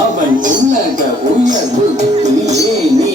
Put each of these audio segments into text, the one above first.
அவன் உலக உயர்வு நீ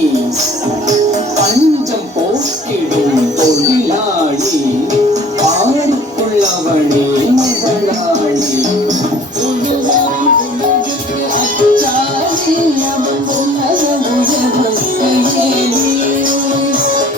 பஞ்சம் போக்கிடும் தொழிலாளி பாருக்குள்ளவனே முதலாளி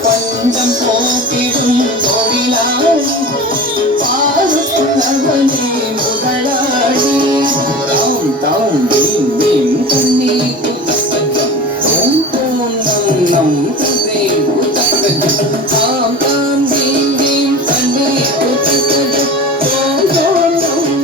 பஞ்சம் போக்கிடும் தொழிலாளி பாருக்குள்ளவனே முதலாளி தாம் தீம் தீம் தண்ணி குத்தப்பட்டம் தோம் தோம் நம் நம் ததை குத்தப்பட்டம் தாம் தாம் தீம் தீம் தண்ணி குத்தப்பட்டம் தோம் தோம் நம்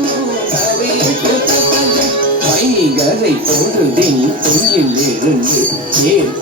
ததை குத்தப்பட்டம் வைகரை பொழுதில் தொழிலிருந்து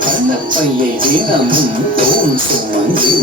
கண்ணப்பையை தினமும் தோல் சுமந்து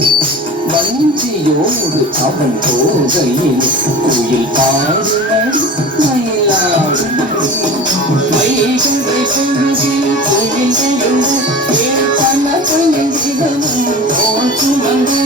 வஞ்சியோடு அவன் போகையில் குயில் பாடுமடி மயிலாடும் வைகரை பொழுதில் தொழிலிருந்து கண்ணப்பையை தினமும் தோல் சுமந்து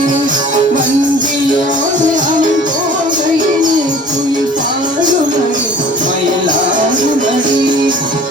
வஞ்சியோடு அவன் போகையில் குயில் பாடுமடி மயிலாடுமடி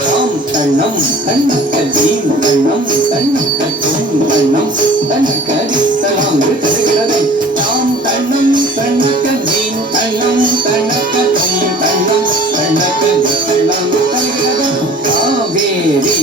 தாம் தன்னம் தன்னக்கதீம் தன்னம் தன்னக்கதும் தன்னம் தன்னக்கதித்தலாம் இருக்கிறது தாம் தன்னம் தன்னக்கதீம் தன்னம் தன்னக்கதும் தன்னம் தன்னக்கதித்தலாம் இருக்கிறது காவேரி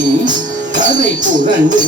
கதை புரண்டு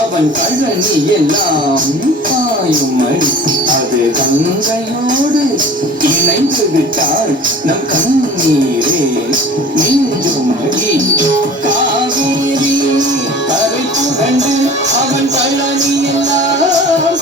அவன் கழனி எல்லாம் பாயுமடி அது கங்கையோடு இணைந்து விட்டால் நம் கண்ணீரே நீஞ்சுமடி காவேரி கரை புரண்டு அவன் கழனி எல்லாம்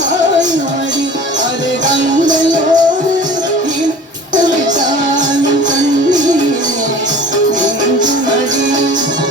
பாயுமடி அது கங்கையோடு இணைந்து விட்டால் நம் கண்ணீரே நீஞ்சுமடி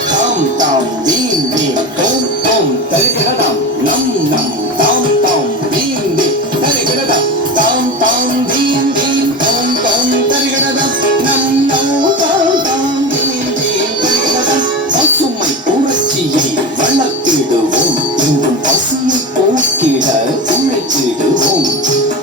தாம் தாம் தீம் தீம் தோம் தோம் தருகிறதாம் நம் நம் தாம் தாம் தீம் தீம் தருகிறதாம் தாம் தாம் தீம் தீம் தோம் தோம் தருகிறதாம் நம் நம் தாம் தாம் தீம் தீம் தருகிறதாம் பசுமை புரட்சியை வளர்த்திடுவோம் இன்றும் பசுமை போக்கிட உழைத்திடுவோம்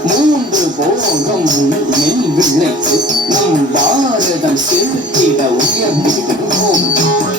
மூன்று போகம் நெல் விளைத்து நம் பாரதம் செலுத்திட உயர்ந்திடுவோம்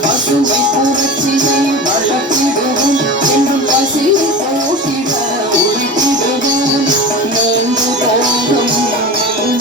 பசுமை புரட்சியை வளர்த்திடுவோம் என்றும் பசியை போக்கிட உழைத்திடுவோம் மூன்று போகம்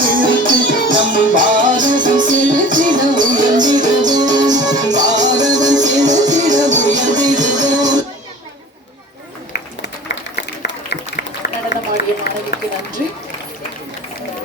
விளைத்து நம் பாரதம் செலுத்திட உயர்ந்திடுவோம் பாரதம் செலுத்திட உயர்ந்திடுவோம். நடனமாடிய மாணவிக்கு நன்றி.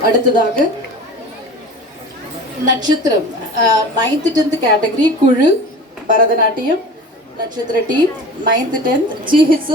அடுத்ததாக நட்சத்திரம் 9th 10th கேட்டகரி குழு பரதநாட்டியம் நட்சத்திர டீம் 9th 10th GHS